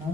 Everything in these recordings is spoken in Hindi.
शुरू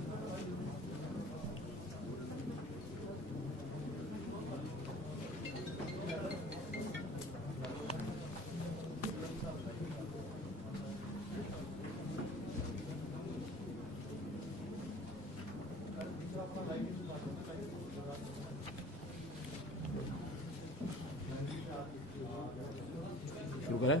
करें।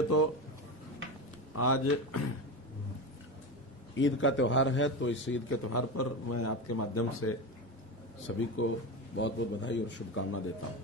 तो आज ईद का त्यौहार है, तो इस ईद के त्यौहार पर मैं आपके माध्यम से सभी को बहुत बहुत बधाई और शुभकामना देता हूं।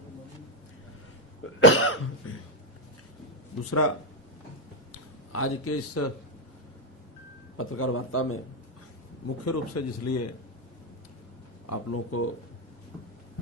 दूसरा, आज के इस पत्रकार वार्ता में मुख्य रूप से जिसलिए आप लोगों को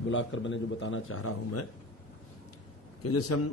बुलाकर मैंने जो बताना चाह रहा हूं मैं, कि जैसे हम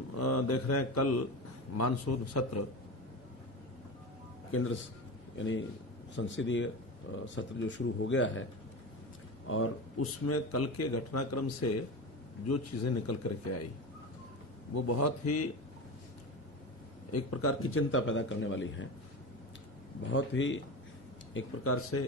देख रहे हैं, कल मानसून सत्र केंद्र यानी संसदीय सत्र जो शुरू हो गया है, और उसमें कल के घटनाक्रम से जो चीजें निकल करके आई वो बहुत ही एक प्रकार की चिंता पैदा करने वाली है, बहुत ही एक प्रकार से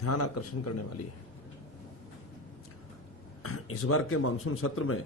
ध्यान आकर्षण करने वाली है। इस बार के मानसून सत्र में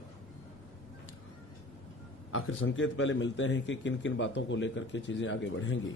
आखिर संकेत पहले मिलते हैं कि किन किन बातों को लेकर के चीजें आगे बढ़ेंगी।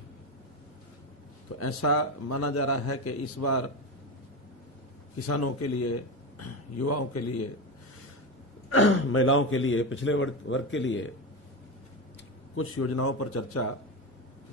तो ऐसा माना जा रहा है कि इस बार किसानों के लिए, युवाओं के लिए, महिलाओं के लिए, पिछड़े वर्ग के लिए कुछ योजनाओं पर चर्चा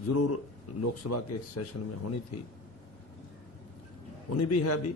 जरूर लोकसभा के सेशन में होनी थी, होनी भी है अभी,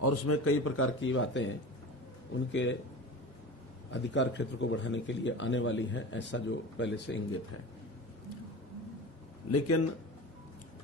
और उसमें कई प्रकार की बातें उनके अधिकार क्षेत्र को बढ़ाने के लिए आने वाली है, ऐसा जो पहले से इंगित है। लेकिन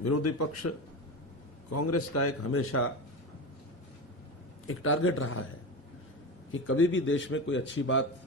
विरोधी पक्ष कांग्रेस का एक हमेशा एक टारगेट रहा है कि कभी भी देश में कोई अच्छी बात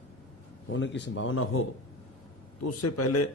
होने की संभावना हो तो उससे पहले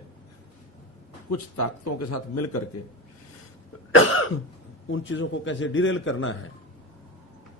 कुछ ताकतों के साथ मिल करके उन चीजों को कैसे डिरेल करना है,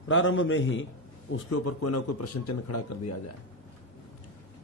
प्रारंभ में ही उसके ऊपर कोई ना कोई प्रश्न चिन्ह खड़ा कर दिया जाए।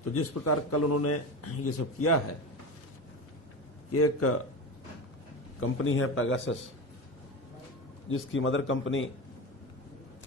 तो जिस प्रकार कल उन्होंने ये सब किया है कि एक कंपनी है पेगासस, जिसकी मदर कंपनी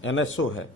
एनएसओ है,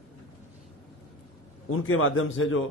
उनके माध्यम से जो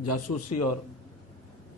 जासूसी और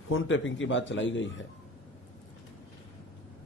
फोन टैपिंग की बात चलाई गई है,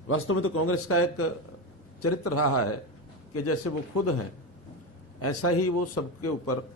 वास्तव में तो कांग्रेस का एक चरित्र रहा है कि जैसे वो खुद हैं ऐसा ही वो सबके ऊपर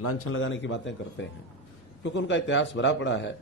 लांछन लगाने की बातें करते हैं, क्योंकि उनका इतिहास भरा पड़ा है।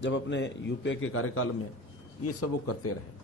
जब अपने यूपीए के कार्यकाल में ये सब वो करते रहे,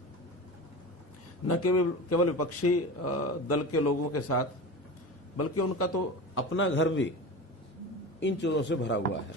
न केवल विपक्षी दल के लोगों के साथ, बल्कि उनका तो अपना घर भी इन चीजों से भरा हुआ है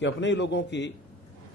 कि अपने ही लोगों की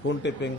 फोन टेपिंग,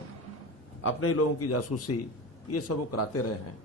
अपने ही लोगों की जासूसी, ये सब वो कराते रहे हैं।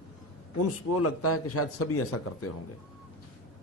उनको लगता है कि शायद सभी ऐसा करते होंगे,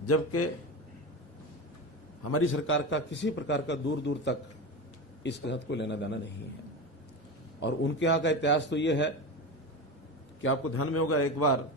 जबकि हमारी सरकार का किसी प्रकार का दूर दूर तक इस तहत को लेना देना नहीं है। और उनके यहाँ का इतिहास तो ये है कि आपको ध्यान में होगा, एक बार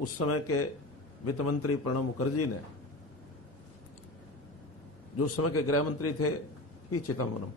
उस समय के वित्त मंत्री प्रणब मुखर्जी ने, जो उस समय के गृह मंत्री थे पी चिदम्बरम,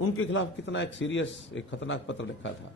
उनके खिलाफ कितना एक सीरियस, एक खतरनाक पत्र लिखा था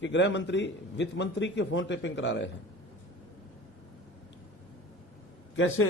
कि गृह मंत्री वित्त मंत्री के फोन टेपिंग करा रहे हैं। कैसे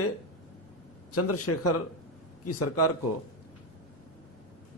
चंद्रशेखर की सरकार को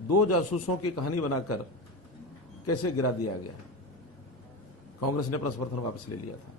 दो जासूसों की कहानी बनाकर कैसे गिरा दिया गया। कांग्रेस ने अपना समर्थन वापस ले लिया था।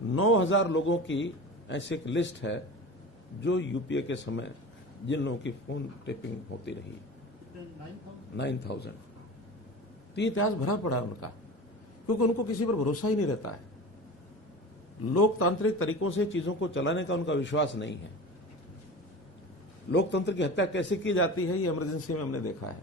9000 लोगों की ऐसी एक लिस्ट है जो यूपीए के समय जिन लोगों की फोन टेपिंग होती रही, 9000। तो ये इतिहास भरा पड़ा उनका, क्योंकि उनको किसी पर भरोसा ही नहीं रहता है। लोकतांत्रिक तरीकों से चीजों को चलाने का उनका विश्वास नहीं है। लोकतंत्र की हत्या कैसे की जाती है, ये इमरजेंसी में हमने देखा है।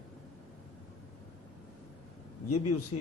ये भी उसी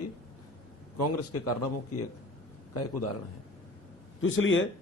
कांग्रेस के कारनामों की एक उदाहरण है। तो इसलिए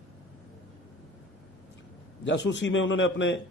जासूसी में उन्होंने अपने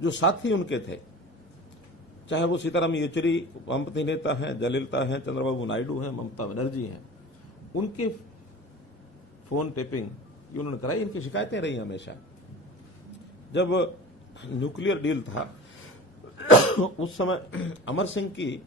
जो साथी उनके थे, चाहे वो सीताराम येचुरी वामपंथी नेता हैं, जयललिता हैं, चंद्रबाबू नायडू हैं, ममता बनर्जी हैं, उनके फोन टेपिंग ये उन्होंने कराई। इनकी शिकायतें रही हमेशा। जब न्यूक्लियर डील था उस समय अमर सिंह की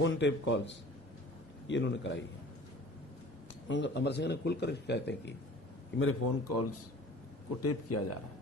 फोन टेप कॉल्स ये इन्होंने कराई है। अमर सिंह ने खुलकर शिकायतें की कि मेरे फोन कॉल्स को टेप किया जा रहा है।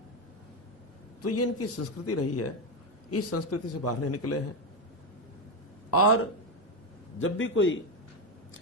तो ये इनकी संस्कृति रही है, इस संस्कृति से बाहर नहीं निकले हैं। और जब भी कोई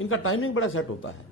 इनका टाइमिंग बड़ा सेट होता है,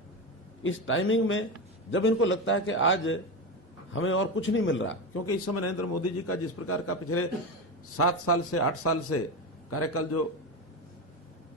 इस टाइमिंग में जब इनको लगता है कि आज हमें और कुछ नहीं मिल रहा, क्योंकि इस समय नरेंद्र मोदी जी का जिस प्रकार का पिछले 7 साल से 8 साल से कार्यकाल जो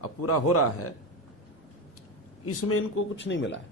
अब पूरा हो रहा है, इसमें इनको कुछ नहीं मिला है।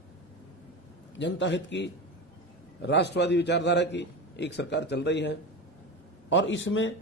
जनता हित की, राष्ट्रवादी विचारधारा की एक सरकार चल रही है, और इसमें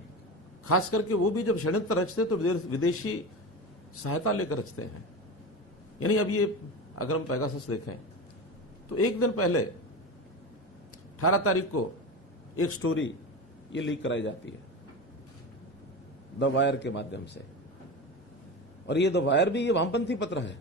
खास करके वो भी जब षड्यंत्र रचते हैं तो विदेशी सहायता लेकर रचते हैं। यानी अब ये अगर हम पेगासस देखें तो एक दिन पहले 18 तारीख को एक स्टोरी ये लीक कराई जाती है द वायर के माध्यम से, और ये द वायर भी ये वामपंथी पत्र है,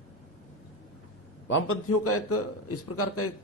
वामपंथियों का एक इस प्रकार का एक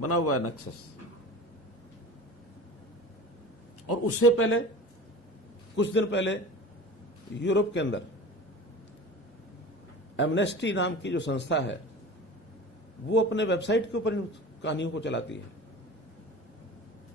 बना हुआ है नक्सस। और उससे पहले कुछ दिन पहले यूरोप के अंदर एमनेस्टी नाम की जो संस्था है वो अपने वेबसाइट के ऊपर इन कहानियों को चलाती है।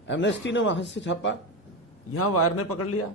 एमनेस्टी ने वहां से छापा, यहां वायर ने पकड़ लिया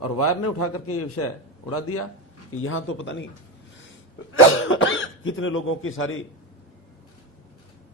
और वायर ने उठा करके ये विषय उड़ा दिया कि यहां तो पता नहीं कितने लोगों की सारी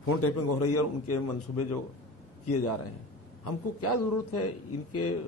फोन टेपिंग हो रही है और उनके मंसूबे जो किए जा रहे हैं। हमको क्या जरूरत है इनके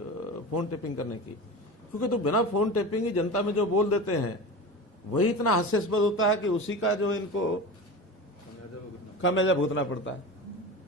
फोन टेपिंग करने की, क्योंकि तो बिना फोन टेपिंग ही जनता में जो बोल देते हैं वही इतना हास्यास्पद होता है कि उसी का जो इनको खामियाजा भुगतना पड़ता है।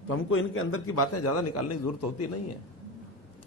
तो हमको इनके अंदर की बातें ज्यादा निकालने की जरूरत होती नहीं है,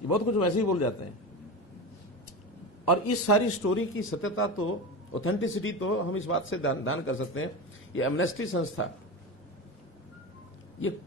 ये बहुत कुछ वैसे ही बोल जाते हैं। और इस सारी स्टोरी की सत्यता तो, ऑथेंटिसिटी तो हम इस बात से दान कर सकते हैं, ये एमनेस्टी संस्था ये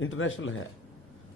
इंटरनेशनल है।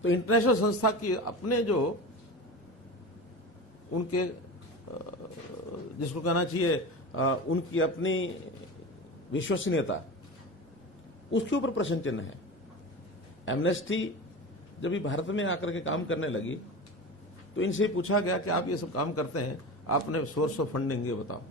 तो इंटरनेशनल संस्था की अपने जो उनके जिसको कहना चाहिए उनकी अपनी विश्वसनीयता, उसके ऊपर प्रश्न चिन्ह है। एमनेस्टी जब भी भारत में आकर के काम करने लगी तो इनसे पूछा गया कि आप ये सब काम करते हैं, आपने सोर्स ऑफ फंडिंग ये बताओ।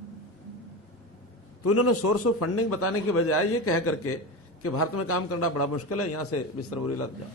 तो इन्होंने सोर्स ऑफ फंडिंग बताने के बजाय ये कह करके कि भारत में काम करना बड़ा मुश्किल है, यहां से बिस्तर बोरी लाद जाओ,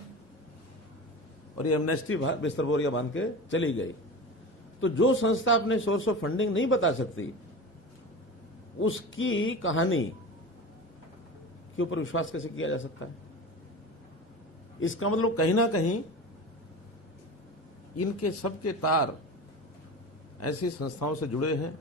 और ये एमनेस्टी बिस्तर बोरिया बांध के चली गई। तो जो संस्था अपने सोर्स ऑफ फंडिंग नहीं बता सकती, उसकी कहानी के ऊपर विश्वास कैसे किया जा सकता है? इसका मतलब कहीं ना कहीं इनके सबके तार ऐसी संस्थाओं से जुड़े हैं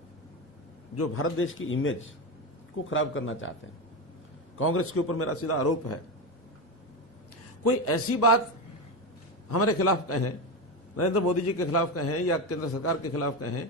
जो भारत देश की इमेज को खराब करना चाहते हैं। कांग्रेस के ऊपर मेरा सीधा आरोप है, कोई ऐसी बात हमारे खिलाफ कहें, नरेंद्र मोदी जी के खिलाफ कहें या केंद्र सरकार के खिलाफ कहें,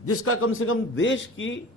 जिसका कम से कम देश की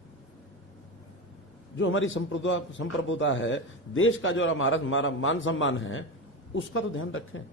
जो हमारी संप्रभुता है, देश का जो हमारा मान सम्मान है, उसका तो ध्यान रखें।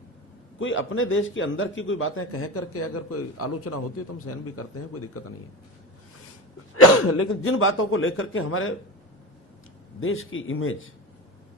कोई अपने देश के अंदर की कोई बातें कह करके अगर कोई आलोचना होती है तो हम सहन भी करते हैं, कोई दिक्कत नहीं है। लेकिन जिन बातों को लेकर के हमारे देश की इमेज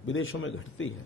विदेशों में घटती है,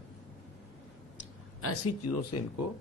ऐसी चीजों से इनको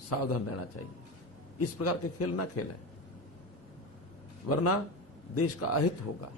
सावधान रहना चाहिए। इस प्रकार के खेल ना खेलें, वरना देश का अहित होगा।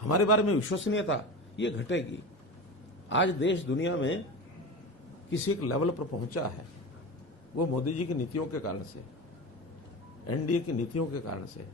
हमारे बारे में विश्वसनीयता ये घटेगी। आज देश दुनिया में किसी एक लेवल पर पहुंचा है, वो मोदी जी की नीतियों के कारण से, एनडीए की नीतियों के कारण से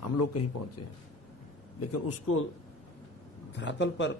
हम लोग कहीं पहुंचे हैं। लेकिन उसको धरातल पर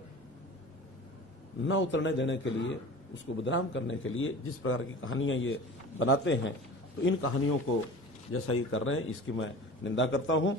न उतरने देने के लिए, उसको बदनाम करने के लिए जिस प्रकार की कहानियां ये बनाते हैं, तो इन कहानियों को जैसा ये कर रहे हैं इसकी मैं निंदा करता हूं।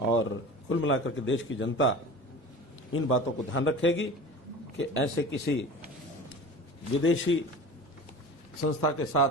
और कुल मिलाकर के देश की जनता इन बातों को ध्यान रखेगी कि ऐसे किसी विदेशी संस्था के साथ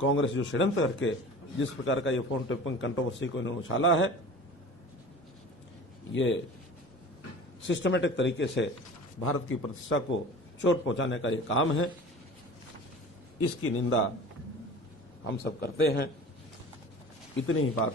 कांग्रेस जो षड्यंत्र करके जिस प्रकार का ये फोन टेपिंग कंट्रोवर्सी को इन्होंने उछाला है, ये सिस्टमेटिक तरीके से भारत की प्रतिष्ठा को चोट पहुंचाने का ये काम है। इसकी निंदा हम सब करते हैं। इतनी ही बात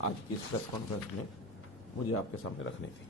आज की इस प्रेस कॉन्फ्रेंस में मुझे आपके सामने रखनी थी।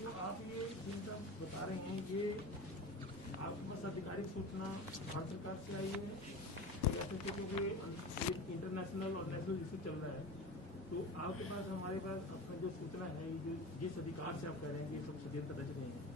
जो आप ये चिंता बता रहे हैं, ये आपके पास आधिकारिक सूचना भारत सरकार से आई है या फिर क्योंकि इंटरनेशनल और नेशनल इशू चल रहा है, तो आपके पास हमारे पास आपका जो सूचना है, ये जो जिस अधिकार से आप कह रहे हैं कि ये सब षड्यंत्र रच रहे हैं,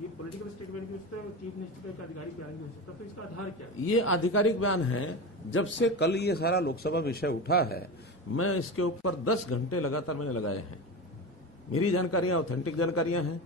ये पॉलिटिकल स्टेटमेंट भी हो सकता है, चीफ मिनिस्टर का एक आधिकारिक बयान भी हो सकता है, तो इसका आधार क्या है? ये आधिकारिक बयान है। जब से कल ये सारा लोकसभा विषय उठा है, मैं इसके ऊपर 10 घंटे लगातार मैंने लगाए हैं। मेरी जानकारियां ऑथेंटिक जानकारियां हैं,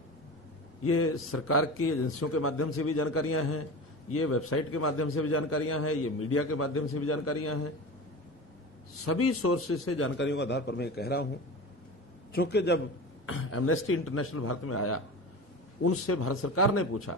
ये सरकार की एजेंसियों के माध्यम से भी जानकारियां हैं, ये वेबसाइट के माध्यम से भी जानकारियां हैं, ये मीडिया के माध्यम से भी जानकारियां हैं। सभी सोर्सेज से जानकारियों के आधार पर मैं कह रहा हूं, क्योंकि जब एमनेस्टी इंटरनेशनल भारत में आया, उनसे भारत सरकार ने पूछा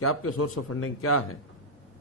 कि आपके सोर्स ऑफ फंडिंग क्या है,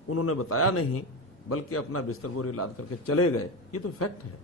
उन्होंने बताया नहीं, बल्कि अपना बिस्तर बोरी लाद करके चले गए। ये तो फैक्ट है।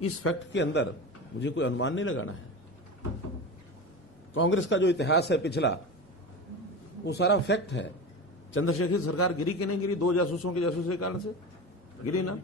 इस फैक्ट के अंदर मुझे कोई अनुमान नहीं लगाना है। कांग्रेस का जो इतिहास है पिछला, वो सारा फैक्ट है। चंद्रशेखर सरकार गिरी कि नहीं गिरी? 2 जासूसों के जासूसी के कारण से गिरी ना।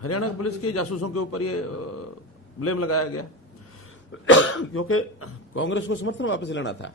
हरियाणा पुलिस के जासूसों के ऊपर ये ब्लेम लगाया गया, क्योंकि कांग्रेस को समर्थन वापस लेना था।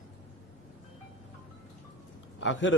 आखिर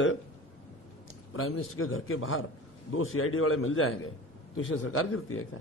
प्राइम मिनिस्टर के घर के बाहर 2 सीआईडी वाले मिल जाएंगे तो इसे सरकार गिरती है क्या?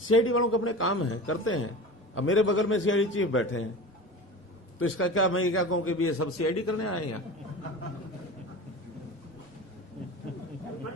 सीआईडी वालों के अपने काम है, करते हैं। अब मेरे बगल में सीआईडी चीफ बैठे हैं, तो इसका क्या, मैं क्या कहूं कि भी ये सब सीआईडी करने आए हैं यहाँ?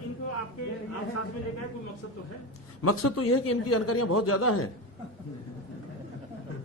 इनको आपके आप साथ में लेकर कोई मकसद तो है? मकसद तो यह है कि इनकी जानकारियां बहुत ज्यादा हैं।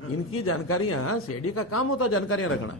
इनकी जानकारियां, सीआईडी का काम होता है जानकारियां रखना,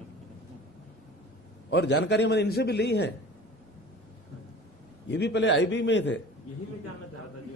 और जानकारियां मैंने इनसे भी ली हैं। ये भी पहले आईबी में थे। यही मैं जानना चाह रहा था जी।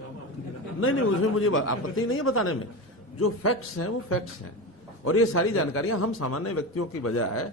नहीं, उसमें मुझे आपत्ति नहीं है बताने में। जो फैक्ट्स हैं वो फैक्ट्स हैं, और ये सारी जानकारियां हम सामान्य व्यक्तियों की बजाय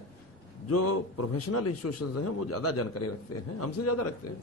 जो प्रोफेशनल इंस्टीट्यूशंस हैं वो ज्यादा जानकारी रखते हैं, हमसे ज्यादा रखते हैं।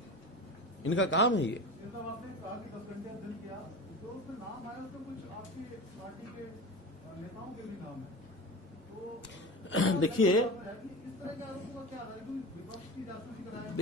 इनका काम है ये। आपने कहा कि 10 घंटे अध्ययन किया, तो उसमें नाम आया, उसमें कुछ आपकी पार्टी के नेताओं के भी नाम है, तो देखिए इस तरह के आरोपों का क्या है? विपक्ष की जासूसी कराएगा।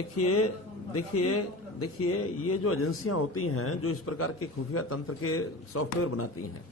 देखिए ये जो एजेंसियां होती हैं जो इस प्रकार के खुफिया तंत्र के सॉफ्टवेयर बनाती हैं,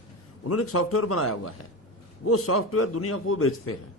उन्होंने एक सॉफ्टवेयर बनाया हुआ है। वो सॉफ्टवेयर दुनिया को बेचते हैं।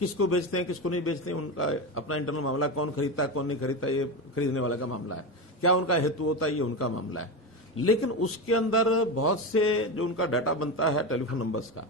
किसको बेचते हैं, किसको नहीं बेचते हैं, उनका अपना इंटरनल मामला, कौन खरीदता है कौन नहीं खरीदता, ये खरीदने वाला का मामला है। क्या उनका हेतु होता है, ये उनका मामला है। लेकिन उसके अंदर बहुत से जो उनका डाटा बनता है टेलीफोन नंबर्स का,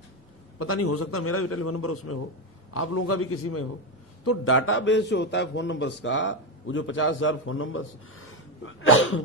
पता नहीं, हो सकता मेरा भी टेलीफोन नंबर उसमें हो, आप लोगों का भी किसी में हो। तो डाटाबेस जो होता है फोन नंबर्स का, वो जो 50,000 फोन नंबर्स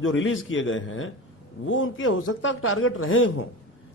जो रिलीज किए गए हैं, वो उनके हो सकता है टारगेट रहे हों,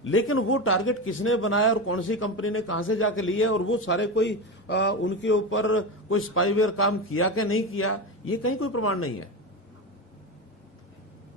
लेकिन वो टारगेट किसने बनाया और कौन सी कंपनी ने कहां से जाके लिए, और वो सारे कोई उनके ऊपर कोई स्पाईवेयर काम किया कि नहीं किया, ये कहीं कोई प्रमाण नहीं है।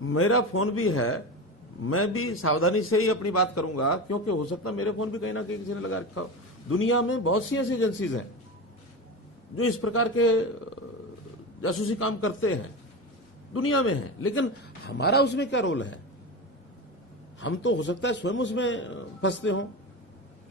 मेरा फोन भी है, मैं भी सावधानी से ही अपनी बात करूंगा, क्योंकि हो सकता है मेरे फोन भी कहीं ना कहीं किसी ने लगा रखा हो। दुनिया में बहुत सी ऐसी एजेंसीज हैं जो इस प्रकार के जासूसी काम करते हैं, दुनिया में है। लेकिन हमारा उसमें क्या रोल है? हम तो हो सकता है स्वयं उसमें फंसते हो,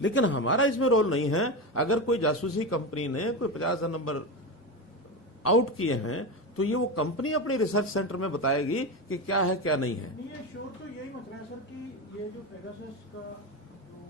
लेकिन हमारा इसमें रोल नहीं है। अगर कोई जासूसी कंपनी ने कोई 50,000 नंबर आउट किए हैं, तो ये वो कंपनी अपनी रिसर्च सेंटर में बताएगी कि क्या है क्या नहीं है। ये शोर तो यही मच रहा है सर कि ये जो पेगासस का जो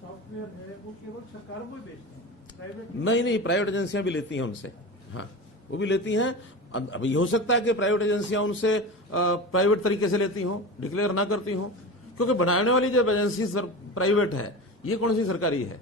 सॉफ्टवेयर है वो केवल सरकारों को ही बेचते हैं, प्राइवेट नहीं, प्राइवेट एजेंसियां भी लेती हैं उनसे। हाँ, वो भी लेती हैं। अब ये हो सकता है कि प्राइवेट एजेंसियां उनसे प्राइवेट तरीके से लेती हों, डिक्लेयर ना करती हों, क्योंकि बनाने वाली जब एजेंसी प्राइवेट है, ये कौन सी सरकारी है?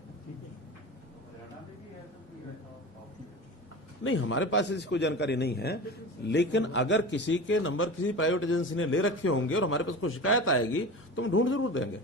नहीं, हमारे पास इसकी कोई जानकारी नहीं है। लेकिन अगर किसी के नंबर किसी प्राइवेट एजेंसी ने ले रखे होंगे और हमारे पास कोई शिकायत आएगी तो हम ढूंढ जरूर देंगे।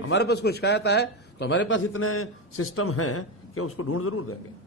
हमारे पास कोई शिकायत आए तो हमारे पास इतने सिस्टम हैं कि उसको ढूंढ जरूर देंगे।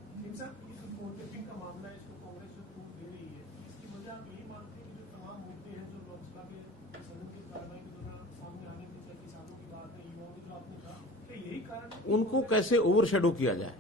उनको कैसे ओवरशैडो किया जाए,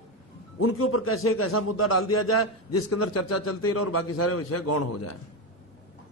उनके ऊपर कैसे एक ऐसा मुद्दा डाल दिया जाए जिसके अंदर चर्चा चलती रहे और बाकी सारे विषय गौण हो जाए।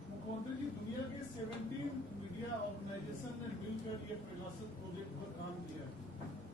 मुख्यमंत्री जी, दुनिया के 17 मीडिया ऑर्गेनाइजेशन ने मिलकर ये पेगासस प्रोजेक्ट पर काम किया है।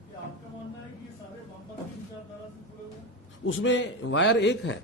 कि आपका मानना है कि ये सारे वामपंथी विचारधारा से जुड़े हुए हैं? उसमें वायर एक है।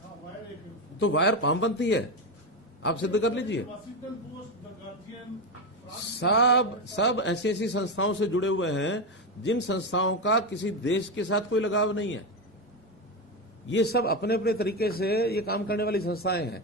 हाँ, वायर एक है, तो वायर वामपंथी है, आप सिद्ध कर लीजिए। वाशिंगटन पोस्ट, द गार्जियन, सब ऐसी ऐसी संस्थाओं से जुड़े हुए हैं जिन संस्थाओं का किसी देश के साथ कोई लगाव नहीं है। ये सब अपने अपने तरीके से ये काम करने वाली संस्थाएं हैं।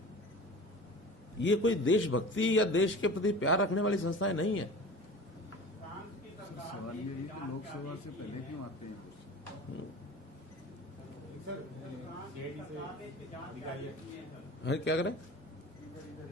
ये कोई देशभक्ति या देश के प्रति प्यार रखने वाली संस्थाएं नहीं है। सवाल ये है कि लोकसभा से पहले क्यों आते हैं? हाँ, क्या करें?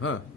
हाँ,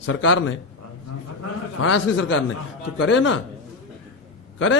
सरकार ने, फ्रांस की सरकार ने तो करे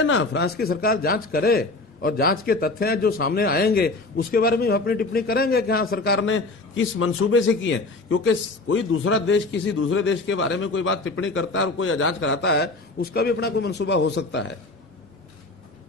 ना, फ्रांस की सरकार जांच करे और जांच के तथ्य जो सामने आएंगे उसके बारे में अपनी टिप्पणी करेंगे कि हाँ सरकार ने किस मंसूबे से की है। क्योंकि कोई दूसरा देश किसी दूसरे देश के बारे में कोई बात टिप्पणी करता है और कोई जांच कराता है, उसका भी अपना कोई मंसूबा हो सकता है।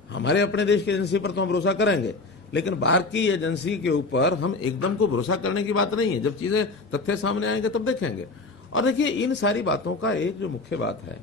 हमारे अपने देश की एजेंसी पर तो हम भरोसा करेंगे, लेकिन बाहर की एजेंसी के ऊपर हम एकदम को भरोसा करने की बात नहीं है। जब चीजें तथ्य सामने आएंगे तब देखेंगे। और देखिए, इन सारी बातों का एक जो मुख्य बात है,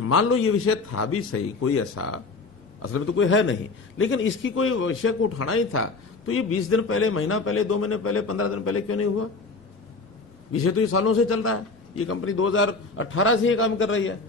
मान लो ये विषय था भी सही, कोई ऐसा असल में तो कोई है नहीं, लेकिन इसकी कोई विषय को उठाना ही था तो ये 20 दिन पहले, महीना पहले, 2 महीने पहले, 15 दिन पहले क्यों नहीं हुआ? विषय तो ये सालों से चल रहा है। ये कंपनी 2018 से ये काम कर रही है।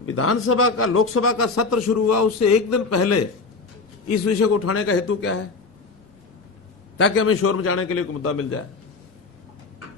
विधानसभा का, लोकसभा का सत्र शुरू हुआ उससे एक दिन पहले इस विषय को उठाने का हेतु क्या है? ताकि हमें शोर मचाने के लिए कोई मुद्दा मिल जाए।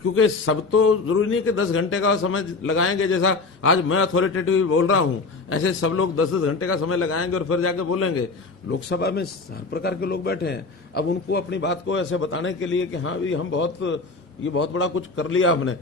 क्योंकि सब तो जरूरी नहीं कि 10 घंटे का समय लगाएंगे, जैसा आज मैं अथॉरिटेटिव बोल रहा हूं, ऐसे सब लोग 10-10 घंटे का समय लगाएंगे और फिर जाके बोलेंगे। लोकसभा में हर प्रकार के लोग बैठे हैं, अब उनको अपनी बात को ऐसे बताने के लिए कि हाँ भी हम ये बहुत बड़ा कुछ कर लिया हमने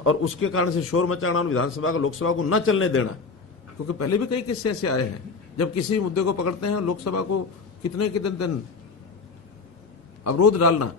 और उसके कारण से शोर मचाना और विधानसभा का लोकसभा को न चलने देना। क्योंकि पहले भी कई किस्से ऐसे आए हैं, जब किसी मुद्दे को पकड़ते हैं लोकसभा को कितने दिन अवरोध डालना,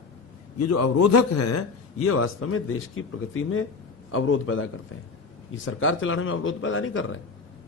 ये जो अवरोधक है ये वास्तव में देश की प्रगति में अवरोध पैदा करते हैं। ये सरकार चलाने में अवरोध पैदा नहीं कर रहे हैं,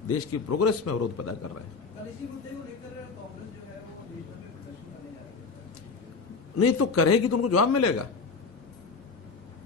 देश की प्रोग्रेस में अवरोध पैदा कर रहे हैं। इसी मुद्दे को लेकर कांग्रेस जो है वो देश भर में प्रदर्शन करने जा रही है। नहीं तो करेगी तो उनको जवाब मिलेगा।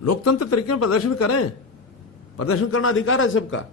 लोकतंत्र तरीके में प्रदर्शन करें, प्रदर्शन करना अधिकार है सबका,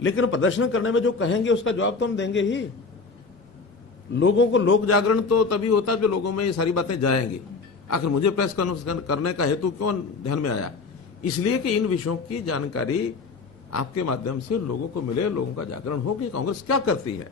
लेकिन प्रदर्शन करने में जो कहेंगे उसका जवाब तो हम देंगे ही। लोगों को लोक जागरण तो तभी होता है जो लोगों में ये सारी बातें जाएंगी। आखिर मुझे प्रेस कॉन्फ्रेंस करने का हेतु क्यों ध्यान में आया? इसलिए कि इन विषयों की जानकारी आपके माध्यम से लोगों को मिले, लोगों का जागरण हो कि कांग्रेस क्या करती है।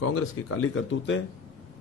कांग्रेस की काली करतूतें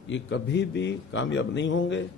ये कभी भी कामयाब नहीं होंगे,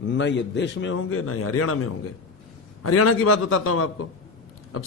न ये देश में होंगे, न ये हरियाणा में होंगे। हरियाणा की बात बताता हूं आपको। अब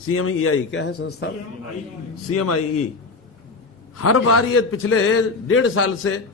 CMEI क्या है संस्था? CMIE हर बार ये पिछले 1.5 साल से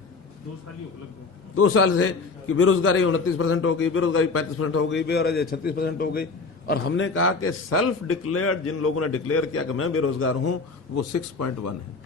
2 साल से कि बेरोजगारी 29% हो गई, बेरोजगारी 35% हो गई, बेरोजगारी 36% हो गई। और हमने कहा कि सेल्फ डिक्लेयर्ड, जिन लोगों ने डिक्लेयर किया कि मैं बेरोजगार हूं, वो 6.1 है।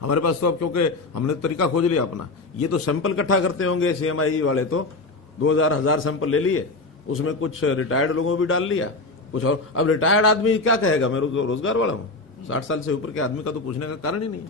हमारे पास तो अब क्योंकि हमने तरीका खोज लिया अपना, ये तो सैंपल इकट्ठा करते होंगे CMIE वाले, तो 2000 सैंपल ले लिए, उसमें कुछ रिटायर्ड लोगों भी डाल लिया, कुछ और। अब रिटायर्ड आदमी क्या कहेगा मैं रोजगार वाला हूं? 60 साल से ऊपर के आदमी का तो पूछने का कारण ही नहीं है।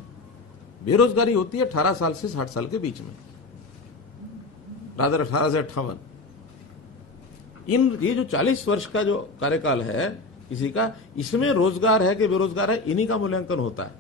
बेरोजगारी होती है 18 साल से 60 साल के बीच में, रादर 18 से 58। ये जो 40 वर्ष का जो कार्यकाल है किसी का, इसमें रोजगार है कि बेरोजगार है, इन्हीं का मूल्यांकन होता है।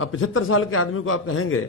अब 75 साल के आदमी को आप कहेंगे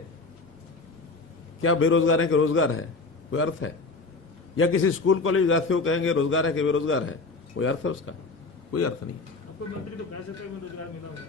क्या बेरोजगार है कि रोजगार है, कोई अर्थ है? या किसी स्कूल कॉलेज विद्यार्थी को कहेंगे रोजगार है कि बेरोजगार है, कोई अर्थ है उसका? कोई अर्थ नहीं। आपको मंत्री तो कह सकते हैं रोजगार मिला होगा।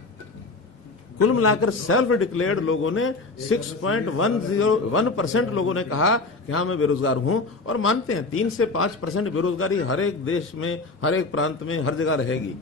कुल मिलाकर सेल्फ डिक्लेयर्ड लोगों ने 6.1% लोगों ने कहा कि हाँ मैं बेरोजगार हूं, और मानते हैं 3 से 5% बेरोजगारी हर एक देश में, हर एक प्रांत में, हर जगह रहेगी।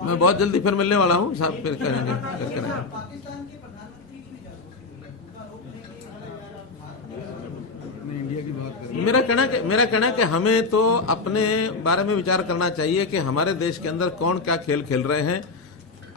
मैं बहुत जल्दी फिर मिलने वाला हूं साहब, फिर करेंगे। पाकिस्तान के प्रधानमंत्री की भी जासूसी हुई है, उनका आरोप है कि इंडिया की बात करें। मेरा कहना है कि हमें तो अपने बारे में विचार करना चाहिए कि हमारे देश के अंदर कौन क्या खेल खेल रहे हैं।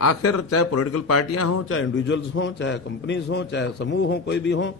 आखिर चाहे पॉलिटिकल पार्टियां हों, चाहे इंडिविजुअल्स हों, चाहे कंपनीज हों, चाहे समूह हों, कोई भी हों,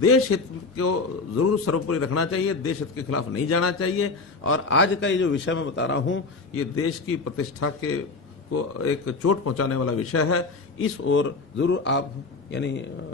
देश हित को जरूर सर्वोपरि रखना चाहिए, देश हित के खिलाफ नहीं जाना चाहिए। और आज का ये जो विषय मैं बता रहा हूं, ये देश की प्रतिष्ठा को एक चोट पहुंचाने वाला विषय है। इस ओर जरूर आप यानी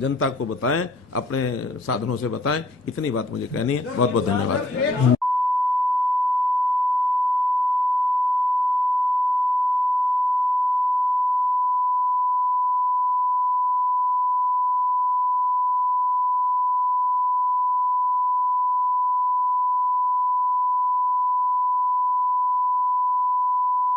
जनता को बताएं, अपने साधनों से बताएं। इतनी बात मुझे कहनी है। बहुत बहुत धन्यवाद।